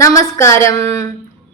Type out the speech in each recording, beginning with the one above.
നമസ്കാരം.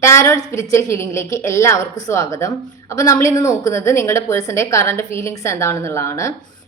Tarot spiritual ഹീലിംഗിലേക്ക് എല്ലാവർക്കും സ്വാഗതം. അപ്പോൾ നമ്മൾ ഇന്ന് നോക്കുന്നത് നിങ്ങളുടെ പേഴ്സന്റെ കറണ്ട് ഫീലിംഗ്സ് എന്താണെന്നുള്ളതാണ്.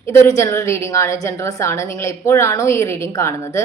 ഇതൊരു ജനറൽ റീഡിംഗ് ആണ്, ജനറസ് ആണ്. നിങ്ങൾ എപ്പോഴാണോ ഈ റീഡിംഗ് കാണുന്നത്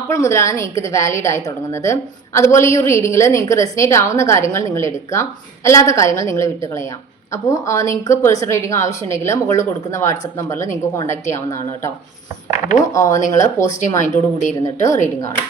അപ്പോൾ മുതലാണ് നിങ്ങൾക്ക് ഇത് വാലിഡ് ആയി തുടങ്ങുന്നത്. അതുപോലെ ഈ ഒരു റീഡിംഗിൽ നിങ്ങൾക്ക് റെസിനേറ്റ് ആവുന്ന കാര്യങ്ങൾ നിങ്ങൾ എടുക്കുക, അല്ലാത്ത കാര്യങ്ങൾ നിങ്ങൾ വിട്ടുകളയാം. അപ്പോൾ നിങ്ങൾക്ക് പേഴ്സണൽ റീഡിംഗ് ആവശ്യമുണ്ടെങ്കിൽ മുകളിൽ കൊടുക്കുന്ന വാട്സപ്പ് നമ്പറിൽ നിങ്ങൾക്ക് കോൺടാക്ട് ചെയ്യാവുന്നതാണ് കേട്ടോ. അപ്പോൾ നിങ്ങൾ പോസിറ്റീവ് മൈൻഡോട് കൂടി ഇരുന്നിട്ട് റീഡിംഗ് കാണും.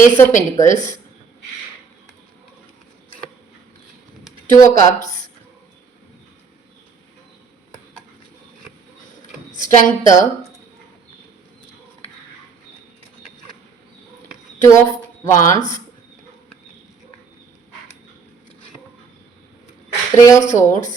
Ace of Pentacles, Two of Cups, Strength, Two of Wands, Three of Swords,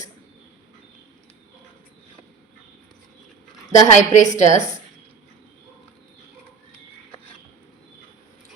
the High Priestess,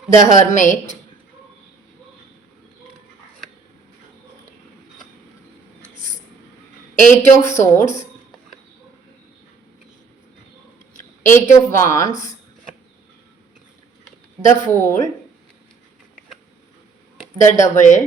the Hermit, Eight of Swords, Eight of Wands, the Fool, the Devil,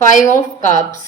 Five of Cups,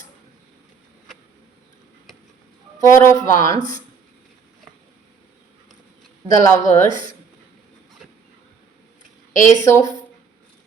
Four of Wands, the Lovers, Ace of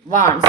Wands.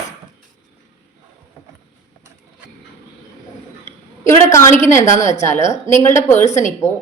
ഇവിടെ കാണിക്കുന്ന എന്താന്ന് വെച്ചാൽ നിങ്ങളുടെ person ഇപ്പോൾ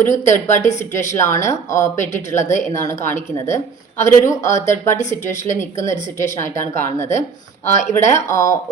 ഒരു third party സിറ്റുവേഷനിലാണ് പെട്ടിട്ടുള്ളത് എന്നാണ് കാണിക്കുന്നത്. അവരൊരു തേർഡ് പാർട്ടി സിറ്റുവേഷനിൽ നിൽക്കുന്ന ഒരു സിറ്റുവേഷൻ ആയിട്ടാണ് കാണുന്നത്. ഇവിടെ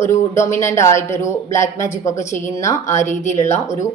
ഒരു ഡൊമിനൻ്റ് ആയിട്ടൊരു ബ്ലാക്ക് മാജിക് ഒക്കെ ചെയ്യുന്ന രീതിയിലുള്ള ഒരു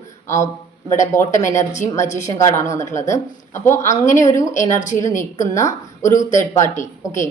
ഇവിടെ ബോട്ടം എനർജിയും മജീഷ്യൻ കാർഡാണ് വന്നിട്ടുള്ളത്. അപ്പോൾ അങ്ങനെ ഒരു എനർജിയിൽ നിൽക്കുന്ന ഒരു third party, okay,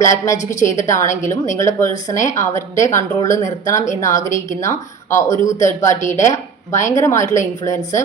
black magic ചെയ്തിട്ടാണെങ്കിലും നിങ്ങളുടെ പേഴ്സണെ അവരുടെ കൺട്രോളിൽ നിർത്തണം എന്ന് ആഗ്രഹിക്കുന്ന ഒരു തേർഡ് പാർട്ടിയുടെ ഭയങ്കരമായിട്ടുള്ള ഇൻഫ്ലുവൻസ്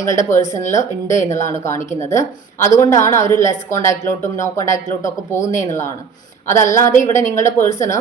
നിങ്ങളുടെ പേഴ്സണിൽ ഉണ്ട് എന്നുള്ളതാണ് കാണിക്കുന്നത്. അതുകൊണ്ടാണ് അവർ ലെസ് കോണ്ടാക്റ്റിലോട്ടും നോ കോണ്ടാക്റ്റിലോട്ടും ഒക്കെ പോകുന്നത് എന്നുള്ളതാണ്. അതല്ലാതെ ഇവിടെ നിങ്ങളുടെ പേഴ്സണ്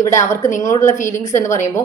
ഇവിടെ അവർക്ക് നിങ്ങളോടുള്ള ഫീലിങ്സ് എന്ന് പറയുമ്പോൾ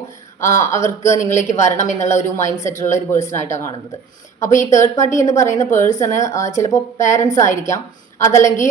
അവർക്ക് നിങ്ങളിലേക്ക് വരണം എന്നുള്ള ഒരു മൈൻഡ് സെറ്റുള്ള ഒരു പേഴ്സണായിട്ടാണ് കാണുന്നത്. അപ്പോൾ ഈ തേർഡ് പാർട്ടി എന്ന് പറയുന്ന പേഴ്സണ് ചിലപ്പോൾ പേരൻസ് ആയിരിക്കാം, അതല്ലെങ്കിൽ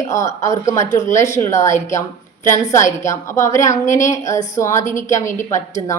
അവർക്ക് മറ്റൊരു റിലേഷൻ ഉള്ളതായിരിക്കാം, ഫ്രണ്ട്സ് ആയിരിക്കാം. അപ്പോൾ അവരെ അങ്ങനെ സ്വാധീനിക്കാൻ വേണ്ടി പറ്റുന്ന,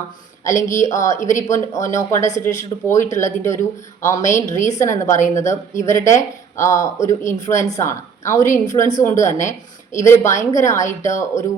അല്ലെങ്കിൽ ഇവരിപ്പോൾ നോ കോണ്ടാക്ട് സിറ്റുവേഷനിൽ പോയിട്ടുള്ളതിൻ്റെ ഒരു മെയിൻ റീസൺ എന്ന് പറയുന്നത് ഇവരുടെ ഒരു ഇൻഫ്ലുവൻസ് ആണ്. ആ ഒരു ഇൻഫ്ലുവൻസ് കൊണ്ട് തന്നെ ഇവർ ഭയങ്കരമായിട്ട് ഒരു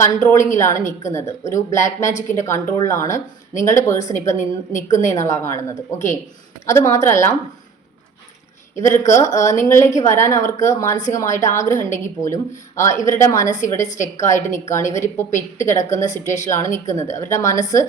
കൺട്രോളിങ്ങിലാണ് നിൽക്കുന്നത്. ഒരു ബ്ലാക്ക് മാജിക്കിൻ്റെ കൺട്രോളിലാണ് നിങ്ങളുടെ പേഴ്സൺ ഇപ്പം നിൽക്കുന്നതെന്നുള്ള കാണുന്നത്. ഓക്കെ, അത് മാത്രമല്ല ഇവർക്ക് നിങ്ങളിലേക്ക് വരാൻ അവർക്ക് മാനസികമായിട്ട് ആഗ്രഹം ഉണ്ടെങ്കിൽ പോലും ഇവരുടെ മനസ്സ് ഇവിടെ സ്റ്റെക്കായിട്ട് നിൽക്കുകയാണ്. ഇവരിപ്പോൾ പെട്ട് കിടക്കുന്ന സിറ്റുവേഷനിലാണ് നിൽക്കുന്നത്. അവരുടെ മനസ്സ്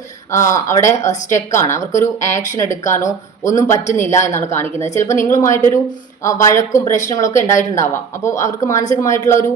അവിടെ സ്റ്റെക്കാണ്. അവർക്കൊരു ആക്ഷൻ എടുക്കാനോ ഒന്നും പറ്റുന്നില്ല എന്നാണ് കാണിക്കുന്നത്. ചിലപ്പോൾ നിങ്ങളുമായിട്ടൊരു വഴക്കും പ്രശ്നങ്ങളൊക്കെ ഉണ്ടായിട്ടുണ്ടാവാം. അപ്പോൾ അവർക്ക് മാനസികമായിട്ടുള്ള ഒരു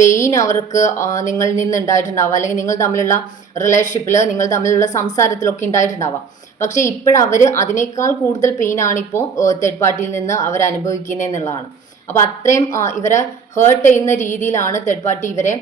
പെയിൻ അവർക്ക് നിങ്ങളിൽ നിന്ന് ഉണ്ടായിട്ടുണ്ടാവാം, അല്ലെങ്കിൽ നിങ്ങൾ തമ്മിലുള്ള റിലേഷൻഷിപ്പിൽ നിങ്ങൾ തമ്മിലുള്ള സംസാരത്തിലൊക്കെ ഉണ്ടായിട്ടുണ്ടാവാം. പക്ഷേ ഇപ്പോഴവർ അതിനേക്കാൾ കൂടുതൽ പെയിനാണ് ഇപ്പോൾ തേർഡ് പാർട്ടിയിൽ നിന്ന് അവർ അനുഭവിക്കുന്നത് എന്നുള്ളതാണ്. അപ്പോൾ അത്രയും ഇവരെ ഹേർട്ട് ചെയ്യുന്ന രീതിയിലാണ് തേർഡ് പാർട്ടി ഇവരെ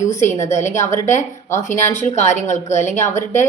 യൂസ് ചെയ്യുന്നത്, അല്ലെങ്കിൽ അവരുടെ ഫിനാൻഷ്യൽ കാര്യങ്ങൾക്ക്, അല്ലെങ്കിൽ അവരുടെ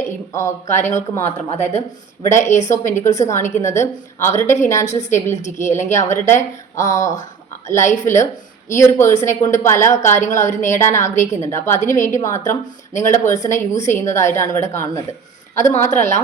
കാര്യങ്ങൾക്ക് മാത്രം. അതായത് ഇവിടെ ഏസ് ഓഫ് പെന്റിക്കിൾസ് കാണിക്കുന്നത് അവരുടെ ഫിനാൻഷ്യൽ സ്റ്റെബിലിറ്റിക്ക്, അല്ലെങ്കിൽ അവരുടെ ലൈഫിൽ ഈ ഒരു പേഴ്സണെ കൊണ്ട് പല കാര്യങ്ങളും അവർ നേടാൻ ആഗ്രഹിക്കുന്നുണ്ട്. അപ്പോൾ അതിനു വേണ്ടി മാത്രം നിങ്ങളുടെ പേഴ്സണെ യൂസ് ചെയ്യുന്നതായിട്ടാണ് ഇവിടെ കാണുന്നത്. അത് മാത്രമല്ല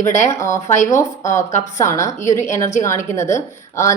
ഇവിടെ ഫൈവ് ഓഫ് കപ്സ് ആണ് ഈ ഒരു എനർജി കാണിക്കുന്നത്.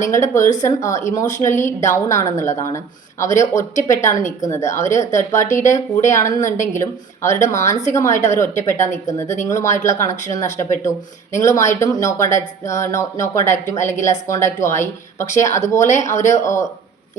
നിങ്ങളുടെ പേഴ്സൺ ഇമോഷണലി ഡൗൺ ആണെന്നുള്ളതാണ്. അവർ ഒറ്റപ്പെട്ടാണ് നിൽക്കുന്നത്. അവർ തേർഡ് പാർട്ടിയുടെ കൂടെയാണെന്നുണ്ടെങ്കിലും അവരുടെ മാനസികമായിട്ട് അവർ ഒറ്റപ്പെട്ടാണ് നിൽക്കുന്നത്. നിങ്ങളുമായിട്ടുള്ള കണക്ഷനും നഷ്ടപ്പെട്ടു, നിങ്ങളുമായിട്ടും നോ കോണ്ടാക്റ്റും അല്ലെങ്കിൽ ലെസ് കോണ്ടാക്റ്റും ആയി. പക്ഷേ അതുപോലെ അവർ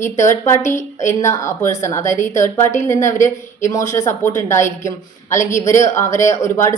ഈ തേർഡ് പാർട്ടി എന്ന പേഴ്സൺ, അതായത് ഈ തേർഡ് പാർട്ടിയിൽ നിന്ന് അവർ ഇമോഷണൽ സപ്പോർട്ട് ഉണ്ടായിരിക്കും, അല്ലെങ്കിൽ ഇവർ അവരെ ഒരുപാട്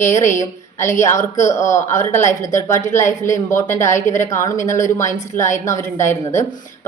കെയർ ചെയ്യും, അല്ലെങ്കിൽ അവർക്ക് അവരുടെ ലൈഫിൽ തേർഡ് പാർട്ടിയുടെ ലൈഫിൽ ഇമ്പോർട്ടൻ്റ് ആയിട്ട് ഇവരെ കാണും എന്നുള്ള ഒരു മൈൻഡ് സെറ്റിലായിരുന്നു അവരുണ്ടായിരുന്നത്.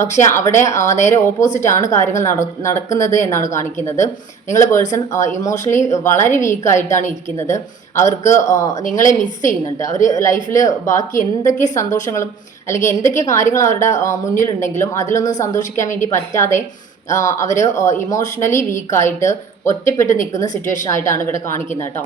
പക്ഷേ അവിടെ നേരെ ഓപ്പോസിറ്റ് ആണ് കാര്യങ്ങൾ നടക്കുന്നത് എന്നാണ് കാണിക്കുന്നത്. നിങ്ങളുടെ പേഴ്സൺ ഇമോഷണലി വളരെ വീക്കായിട്ടാണ് ഇരിക്കുന്നത്. അവർക്ക് നിങ്ങളെ മിസ് ചെയ്യുന്നുണ്ട്. അവർ ലൈഫിൽ ബാക്കി എന്തൊക്കെ സന്തോഷങ്ങളും അല്ലെങ്കിൽ എന്തൊക്കെ കാര്യങ്ങൾ അവരുടെ മുന്നിലുണ്ടെങ്കിലും അതിലൊന്നും സന്തോഷിക്കാൻ വേണ്ടി പറ്റാതെ അവർ ഇമോഷണലി വീക്കായിട്ട് ഒറ്റപ്പെട്ട് നിൽക്കുന്ന സിറ്റുവേഷൻ ആയിട്ടാണ് ഇവിടെ കാണിക്കുന്നത് കേട്ടോ.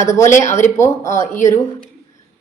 അതുപോലെ അവരിപ്പോൾ ഈ ഒരു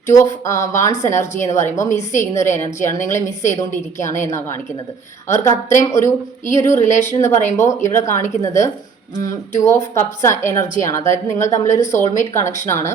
2 ഓഫ് വാൺസ് എനർജി എന്ന് പറയുമ്പോൾ മിസ് ചെയ്യുന്ന ഒരു എനർജിയാണ്. നിങ്ങളെ മിസ് ചെയ്തുകൊണ്ടിരിക്കുകയാണ് എന്നാണ് കാണിക്കുന്നത്. അവർക്ക് അത്രയും ഈ ഒരു റിലേഷൻ എന്ന് പറയുമ്പോൾ ഇവിടെ കാണിക്കുന്നത് 2 ഓഫ് കപ്സ് എനർജിയാണ്. അതായത് നിങ്ങൾ തമ്മിലൊരു സോൾമേറ്റ് കണക്ഷനാണ്.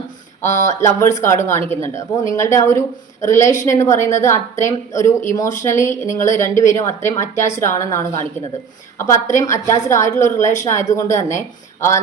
ലവേഴ്സ് കാർഡും കാണിക്കുന്നുണ്ട്. അപ്പോൾ നിങ്ങളുടെ ആ ഒരു റിലേഷൻ എന്ന് പറയുന്നത് അത്രയും ഒരു ഇമോഷണലി നിങ്ങൾ രണ്ടുപേരും അത്രയും അറ്റാച്ച്ഡ് ആണെന്നാണ് കാണിക്കുന്നത്. അപ്പോൾ അത്രയും അറ്റാച്ച്ഡ് ആയിട്ടുള്ള ഒരു റിലേഷൻ ആയതുകൊണ്ട് തന്നെ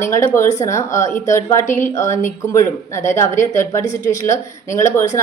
നിങ്ങളുടെ പേഴ്സണ് ഈ തേർഡ് പാർട്ടിയിൽ നിൽക്കുമ്പോഴും, അതായത് അവർ തേർഡ് പാർട്ടി സിറ്റുവേഷനിൽ നിങ്ങളുടെ പേഴ്സൺ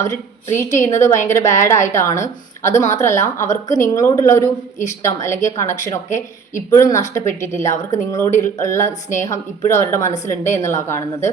അവർ ട്രീറ്റ് ചെയ്യുന്നത് ഭയങ്കര ബാഡ് ആയിട്ടാണ്. അതുമാത്രമല്ല അവർക്ക് നിങ്ങളോടുള്ള ഒരു ഇഷ്ടം അല്ലെങ്കിൽ കണക്ഷനൊക്കെ ഇപ്പോഴും നഷ്ടപ്പെട്ടിട്ടില്ല. അവർക്ക് നിങ്ങളോട് ഉള്ള സ്നേഹം ഇപ്പോഴും അവരുടെ മനസ്സിലുണ്ട് എന്നുള്ളതാണ് കാണുന്നത്.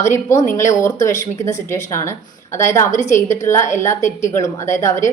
അവരിപ്പോൾ നിങ്ങളെ ഓർത്ത് വിഷമിക്കുന്ന സിറ്റുവേഷനാണ്. അതായത് അവർ ചെയ്തിട്ടുള്ള എല്ലാ തെറ്റുകളും, അതായത് അവർ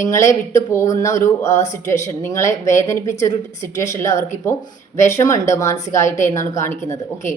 നിങ്ങളെ വിട്ടു പോകുന്ന ഒരു സിറ്റുവേഷൻ, നിങ്ങളെ വേദനിപ്പിച്ച ഒരു സിറ്റുവേഷനിൽ അവർക്കിപ്പോൾ വിഷമമുണ്ട് മാനസികമായിട്ട് എന്നാണ് കാണിക്കുന്നത്. ഓക്കെ,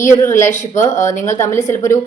ഈ ഒരു റിലേഷൻഷിപ്പ് നിങ്ങൾ തമ്മിൽ ചിലപ്പോൾ ഒരു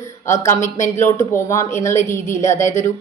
കമ്മിറ്റ്മെൻറ്റിലോട്ട് പോവാം എന്നുള്ള രീതിയിൽ, അതായത് ഒരു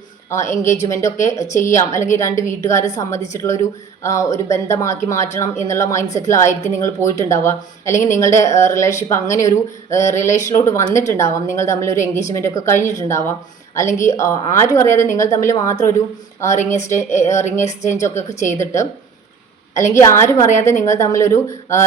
എൻഗേജ്മെൻ്റ് ഒക്കെ ചെയ്യാം, അല്ലെങ്കിൽ രണ്ട് വീട്ടുകാർ സമ്മതിച്ചിട്ടുള്ള ഒരു ബന്ധമാക്കി മാറ്റണം എന്നുള്ള മൈൻഡ് സെറ്റിലായിരിക്കും നിങ്ങൾ പോയിട്ടുണ്ടാവുക. അല്ലെങ്കിൽ നിങ്ങളുടെ റിലേഷൻഷിപ്പ് അങ്ങനെ ഒരു റിലേഷനിലോട്ട് വന്നിട്ടുണ്ടാവാം. നിങ്ങൾ തമ്മിൽ ഒരു എൻഗേജ്മെൻ്റ് ഒക്കെ കഴിഞ്ഞിട്ടുണ്ടാവാം. അല്ലെങ്കിൽ ആരും അറിയാതെ നിങ്ങൾ തമ്മിൽ മാത്രം ഒരു റിംഗ് എക്സ്ചേഞ്ച് ഒക്കെ ചെയ്തിട്ട്, അല്ലെങ്കിൽ ആരും അറിയാതെ നിങ്ങൾ തമ്മിലൊരു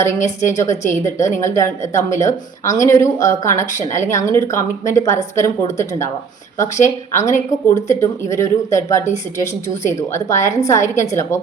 റിംഗ് എക്സ്ചേഞ്ച് ഒക്കെ ചെയ്തിട്ട് നിങ്ങൾ തമ്മിൽ അങ്ങനെ ഒരു കണക്ഷൻ അല്ലെങ്കിൽ അങ്ങനെ ഒരു കമ്മിറ്റ്മെൻറ്റ് പരസ്പരം കൊടുത്തിട്ടുണ്ടാവാം. പക്ഷേ അങ്ങനെയൊക്കെ കൊടുത്തിട്ടും ഇവരൊരു തേർഡ് പാർട്ടി സിറ്റുവേഷൻ ചൂസ് ചെയ്തു. അത് പാരൻസ് ആയിരിക്കാം ചിലപ്പോൾ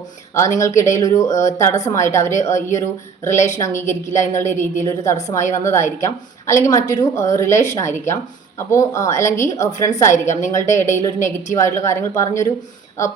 നിങ്ങൾക്കിടയിലൊരു തടസ്സമായിട്ട്, അവർ ഈ ഒരു റിലേഷൻ അംഗീകരിക്കില്ല എന്നുള്ള രീതിയിൽ ഒരു തടസ്സമായി വന്നതായിരിക്കാം. അല്ലെങ്കിൽ മറ്റൊരു റിലേഷൻ ആയിരിക്കാം. അപ്പോൾ അല്ലെങ്കിൽ ഫ്രണ്ട്സ് ആയിരിക്കാം. നിങ്ങളുടെ ഇടയിൽ ഒരു നെഗറ്റീവായിട്ടുള്ള കാര്യങ്ങൾ പറഞ്ഞൊരു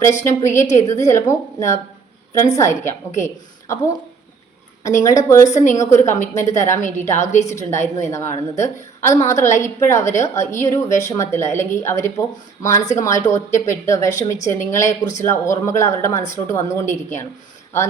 പ്രശ്നം ക്രിയേറ്റ് ചെയ്തത് ചിലപ്പോൾ ഫ്രണ്ട്സ് ആയിരിക്കാം. ഓക്കെ, അപ്പോൾ നിങ്ങളുടെ പേഴ്സൺ നിങ്ങൾക്കൊരു കമ്മിറ്റ്മെൻറ്റ് തരാൻ വേണ്ടിയിട്ട് ആഗ്രഹിച്ചിട്ടുണ്ടായിരുന്നു എന്ന് കാണുന്നത്. അത് മാത്രമല്ല ഇപ്പോഴവർ ഈ ഒരു വിഷമത്തിൽ, അല്ലെങ്കിൽ അവരിപ്പോൾ മാനസികമായിട്ട് ഒറ്റപ്പെട്ട് വിഷമിച്ച് നിങ്ങളെക്കുറിച്ചുള്ള ഓർമ്മകൾ അവരുടെ മനസ്സിലോട്ട് വന്നുകൊണ്ടിരിക്കുകയാണ്.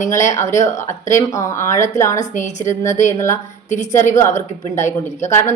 നിങ്ങളെ അവർ അത്രയും ആഴത്തിലാണ് സ്നേഹിച്ചിരുന്നത് എന്നുള്ള തിരിച്ചറിവ് അവർക്കിപ്പോൾ ഉണ്ടായിക്കൊണ്ടിരിക്കുക. കാരണം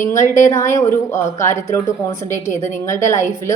നിങ്ങളുടേതായ ഒരു കാര്യത്തിലോട്ട് കോൺസെൻട്രേറ്റ് ചെയ്ത് നിങ്ങളുടെ ലൈഫിൽ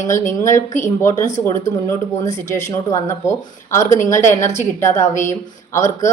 നിങ്ങൾക്ക് ഇമ്പോർട്ടൻസ് കൊടുത്ത് മുന്നോട്ട് പോകുന്ന സിറ്റുവേഷനോട്ട് വന്നപ്പോൾ അവർക്ക് നിങ്ങളുടെ എനർജി കിട്ടാതാവുകയും അവർക്ക്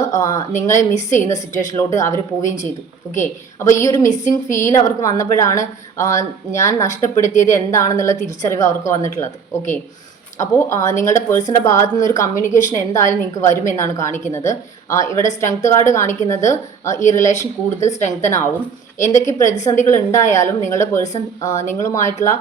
നിങ്ങളെ മിസ് ചെയ്യുന്ന സിറ്റുവേഷനിലോട്ട് അവർ പോവുകയും ചെയ്തു. ഓക്കെ, അപ്പോൾ ഈ ഒരു മിസ്സിങ് ഫീൽ അവർക്ക് വന്നപ്പോഴാണ് ഞാൻ നഷ്ടപ്പെടുത്തിയത് എന്താണെന്നുള്ള തിരിച്ചറിവ് അവർക്ക് വന്നിട്ടുള്ളത്. ഓക്കെ, അപ്പോൾ നിങ്ങളുടെ പേഴ്സണിൻ്റെ ഭാഗത്തു നിന്നൊരു കമ്മ്യൂണിക്കേഷൻ എന്തായാലും നിങ്ങൾക്ക് വരുമെന്നാണ് കാണിക്കുന്നത്. ഇവിടെ സ്ട്രെങ്ത് കാർഡ് കാണിക്കുന്നത് ഈ റിലേഷൻ കൂടുതൽ സ്ട്രെങ്തൻ ആവും. എന്തൊക്കെ പ്രതിസന്ധികൾ ഉണ്ടായാലും നിങ്ങളുടെ പേഴ്സൺ നിങ്ങളുമായിട്ടുള്ള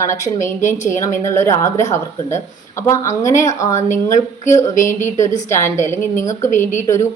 കണക്ഷൻ മെയിൻറ്റെയിൻ ചെയ്യണം എന്നുള്ളൊരു ആഗ്രഹം അവർക്കുണ്ട്. അപ്പോൾ അങ്ങനെ നിങ്ങൾക്ക് വേണ്ടിയിട്ടൊരു സ്റ്റാൻഡ്, അല്ലെങ്കിൽ നിങ്ങൾക്ക് വേണ്ടിയിട്ടൊരു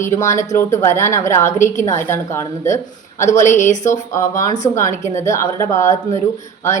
തീരുമാനത്തിലോട്ട് വരാൻ അവർ ആഗ്രഹിക്കുന്നതായിട്ടാണ് കാണുന്നത്. അതുപോലെ ഏസ് ഓഫ് വാൺസും കാണിക്കുന്നത് അവരുടെ ഭാഗത്തു നിന്നൊരു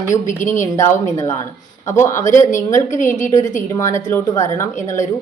ന്യൂ ബിഗിനിങ് ഉണ്ടാവും എന്നുള്ളതാണ്. അപ്പോൾ അവർ നിങ്ങൾക്ക് വേണ്ടിയിട്ടൊരു തീരുമാനത്തിലോട്ട് വരണം എന്നുള്ളൊരു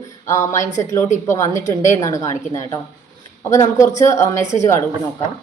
മൈൻഡ് സെറ്റിലോട്ട് ഇപ്പോൾ വന്നിട്ടുണ്ട് എന്നാണ് കാണിക്കുന്നത് കേട്ടോ. അപ്പോൾ നമുക്ക് കുറച്ച് മെസ്സേജ് കാർഡ് കൂടി നോക്കാം.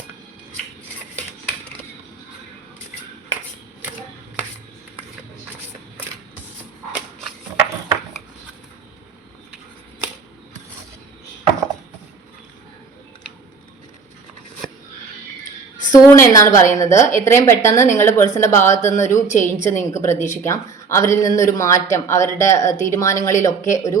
സൂൺ എന്നാണ് പറയുന്നത്. എത്രയും പെട്ടെന്ന് നിങ്ങളുടെ പേഴ്സണിന്റെ ഭാഗത്തു നിന്നൊരു ചേഞ്ച് നിങ്ങൾക്ക് പ്രതീക്ഷിക്കാം. അവരിൽ നിന്നൊരു മാറ്റം, അവരുടെ തീരുമാനങ്ങളിലൊക്കെ ഒരു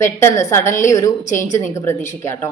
പെട്ടെന്ന് സഡൻലി ഒരു ചേഞ്ച് നിങ്ങൾക്ക് പ്രതീക്ഷിക്കാം കേട്ടോ.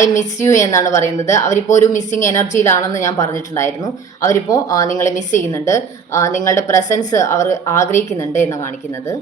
ഐ മിസ് യു എന്നാണ് പറയുന്നത്. അവരിപ്പോൾ ഒരു മിസ്സിങ് എനർജിയിലാണെന്ന് ഞാൻ പറഞ്ഞിട്ടുണ്ടായിരുന്നു. അവരിപ്പോൾ നിങ്ങളെ മിസ് ചെയ്യുന്നുണ്ട്. നിങ്ങളുടെ പ്രസൻസ് അവർ ആഗ്രഹിക്കുന്നുണ്ട് എന്ന് കാണിക്കുന്നത്.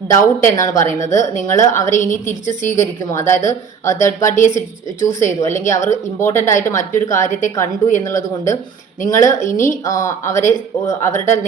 ഡൗട്ട് എന്നാണ് പറയുന്നത്. നിങ്ങൾ അവരെ ഇനി തിരിച്ച് സ്വീകരിക്കുമോ, അതായത് തേർഡ് പാർട്ടിയെ ചൂസ് ചെയ്തു, അല്ലെങ്കിൽ അവർ ഇമ്പോർട്ടൻ്റ് ആയിട്ട് മറ്റൊരു കാര്യത്തെ കണ്ടു എന്നുള്ളത് കൊണ്ട് നിങ്ങൾ ഇനി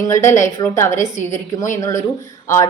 നിങ്ങളുടെ ലൈഫിലോട്ട് അവരെ സ്വീകരിക്കുമോ എന്നുള്ളൊരു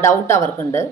ഡൗട്ട് അവർക്കുണ്ട്.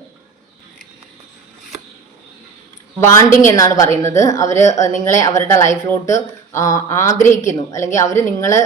വാണ്ടിങ് എന്നാണ് പറയുന്നത്. അവര് നിങ്ങളെ അവരുടെ ലൈഫിലോട്ട് ആഗ്രഹിക്കുന്നു, അല്ലെങ്കിൽ അവര് നിങ്ങളെ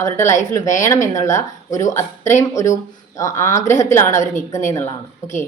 അവരുടെ ലൈഫിൽ വേണം എന്നുള്ള ഒരു അത്രയും ഒരു ആഗ്രഹത്തിലാണ് അവർ നിൽക്കുന്നത് എന്നുള്ളതാണ്. ഓക്കെ,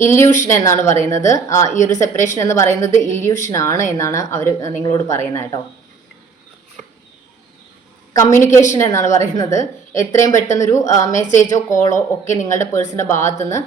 ഇല്യൂഷൻ എന്നാണ് പറയുന്നത്. ഈ ഒരു സെപ്പറേഷൻ എന്ന് പറയുന്നത് ഇല്യൂഷൻ ആണ് എന്നാണ് അവർ നിങ്ങളോട് പറയുന്നത് കേട്ടോ. കമ്മ്യൂണിക്കേഷൻ എന്നാണ് പറയുന്നത്. എത്രയും പെട്ടെന്നൊരു മെസ്സേജോ കോളോ ഒക്കെ നിങ്ങളുടെ പേഴ്സന്റെ ഭാഗത്തുനിന്ന്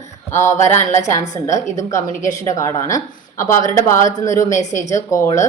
വരാനുള്ള ചാൻസ് ഉണ്ട്. ഇതും കമ്മ്യൂണിക്കേഷന്റെ കാർഡാണ്. അപ്പോൾ അവരുടെ ഭാഗത്തുനിന്ന് ഒരു മെസ്സേജ്, കോള്,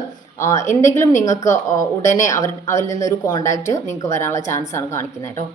എന്തെങ്കിലും നിങ്ങൾക്ക് ഉടനെ അവരിൽ നിന്നൊരു കോണ്ടാക്ട് നിങ്ങൾക്ക് വരാനുള്ള ചാൻസ് ആണ് കാണിക്കുന്നത് കേട്ടോ.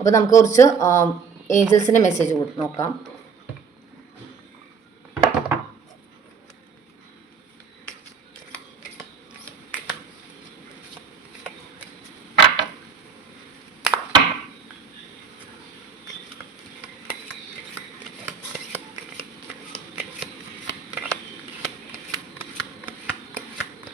അപ്പോൾ നമുക്ക് കുറച്ച് ഏഞ്ചൽസിന്റെ മെസ്സേജ് നോക്കാം.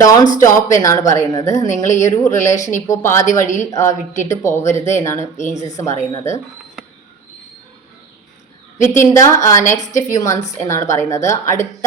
ഡോൺ സ്റ്റോപ്പ് എന്നാണ് പറയുന്നത്. നിങ്ങൾ ഈ ഒരു റിലേഷൻ ഇപ്പോൾ പാതി വഴിയിൽ വിട്ടിട്ട് പോകരുത് എന്നാണ് ഏഞ്ചൽസ് പറയുന്നത്. Within the next few months എന്നാണ് പറയുന്നത്. അടുത്ത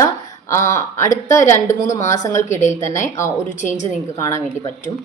2-3 മാസങ്ങൾക്കിടയിൽ തന്നെ ഒരു ചേഞ്ച് നിങ്ങൾക്ക് കാണാൻ വേണ്ടി പറ്റും.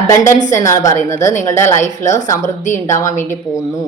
അബണ്ടൻസ് എന്നാണ് പറയുന്നത്. നിങ്ങളുടെ ലൈഫിൽ സമൃദ്ധി ഉണ്ടാവാൻ വേണ്ടി പോകുന്നു.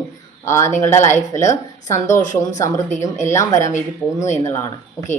നിങ്ങളുടെ ലൈഫിൽ സന്തോഷവും സമൃദ്ധിയും എല്ലാം വരാൻ വേണ്ടി പോകുന്നു എന്നുള്ളതാണ്. ഓക്കെ,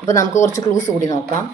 അപ്പോൾ നമുക്ക് കുറച്ച് ക്ലൂസ് കൂടി നോക്കാം.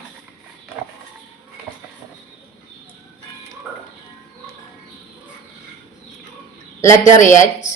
Letter H,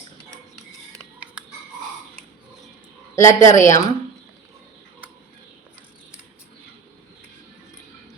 letter M,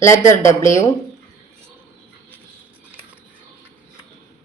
letter W,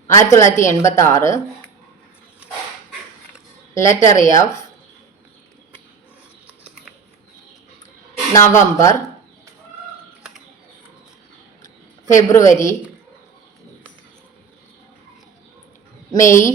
1986, letter F, November, February, May,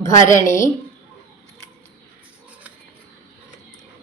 Bharani,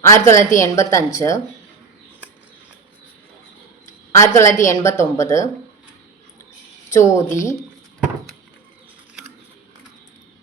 1985, 1989, Chothi,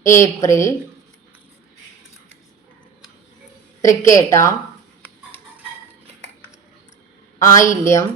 April, Thrikketta, Ayilyam,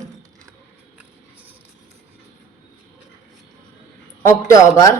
October,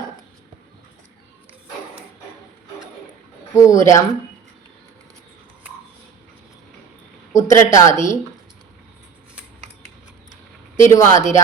Pooram, Uthrattathi, Thiruvathira,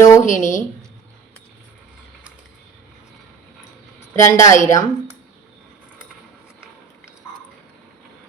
Rohini, 2000,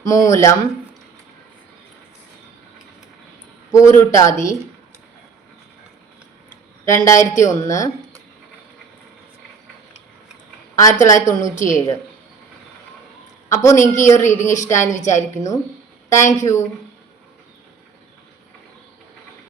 Moolam, Pooruttathi, 2001, 1997. അപ്പോൾ നിങ്ങൾക്ക് ഈ ഒരു റീഡിംഗ് ഇഷ്ടമായെന്ന് വിചാരിക്കുന്നു. Thank you.